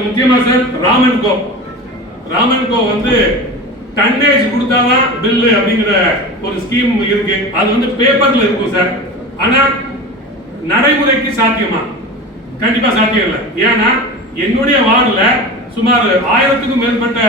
முக்கியமா சார் ராமன் கோ வந்து டன்னேஜ் கொடுத்தாதான் பில்லு அப்படிங்கிற ஒரு ஸ்கீம் இருக்கு. அது வந்து பேப்பர்ல இருக்கும் சார். ஆனா நடைமுறைக்கு சாத்தியமா? கண்டிப்பா சாத்தியம் இல்லை. ஏன்னா என்னுடைய வார்டுல சுமார் 1000க்கும் மேற்பட்ட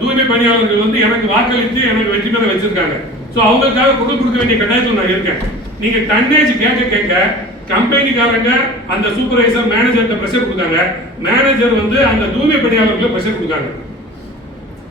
தூய்மை பணியாளர்கள் வந்து எனக்கு வாக்களித்து எனக்கு வெற்றி பெற வச்சிருக்காங்க. ஸோ அவங்களுக்காக குரல் கொடுக்க வேண்டிய கட்டாயத்தில் நான் இருக்கேன். நீங்க டன்னேஜ் கேட்க கம்பெனிக்காரங்க அந்த சூப்பர்வைசர் மேனேஜர்கிட்ட பிரஷர் கொடுத்தாங்க. மேனேஜர் வந்து அந்த தூய்மை பணியாளர்களுக்கு பிரஷர் கொடுத்தாங்க.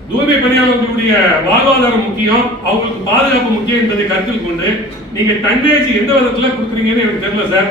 தூய்மை பணியாளர்களுடைய வாழ்வாதாரம் முக்கியம், அவங்களுக்கு பாதுகாப்பு முக்கியம் என்பதை கருத்தில் கொண்டு நீங்க டன்னேஜ் எந்த விதத்துல கொடுக்குறீங்கன்னு எனக்கு தெரியல சார்.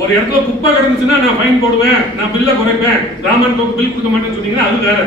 ஒரு இடத்துல குப்பை கிடந்துச்சுன்னா நான் ஃபைன் போடுவேன், நான் பில்லை குறைப்பேன், ராமன் கோக்கு பில் கொடுக்க மாட்டேன்னு சொன்னீங்கன்னா அது வேற.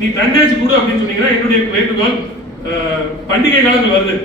நீ டன்னேஜ் கொடு அப்படின்னு சொன்னீங்கன்னா என்னுடைய வேண்டுகோள், பண்டிகை காலங்கள் வருது,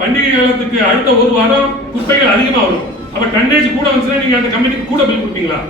பண்டிகை காலத்துக்கு அடுத்த ஒரு வாரம் குப்பைகள் அதிகமாக வரும். அப்ப டன்னேஜ் கூட வந்துச்சுன்னா நீங்க அந்த கம்பெனிக்கு கூட பில் கொடுப்பீங்களா?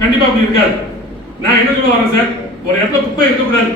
கண்டிப்பா அப்படி இருக்காது. நான் என்ன சொல்ல வரேன் சார், ஒரு இடத்துல குப்பை இருக்கக்கூடாது.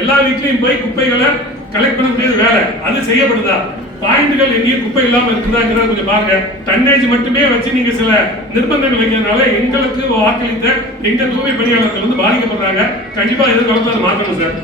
எல்லா வீட்லயும் போய் குப்பைகளை கலெக்ட் பண்ண முடியாது வேலை, அது செய்யப்படுதா? பாயிண்ட்கள் எங்கேயும் குப்பை இல்லாம இருக்குதாங்கிறத கொஞ்சம் பாருங்க. டன்னேஜ் மட்டுமே வச்சு நீங்க சில நிர்பந்தங்கள் வைக்கிறதுனால எங்களுக்கு வாக்களித்த எங்க தூய்மை பணியாளர்கள் வந்து பாதிக்கப்படுறாங்க. கண்டிப்பா எதிர்காலத்தில் அதை மாற்றணும் சார்.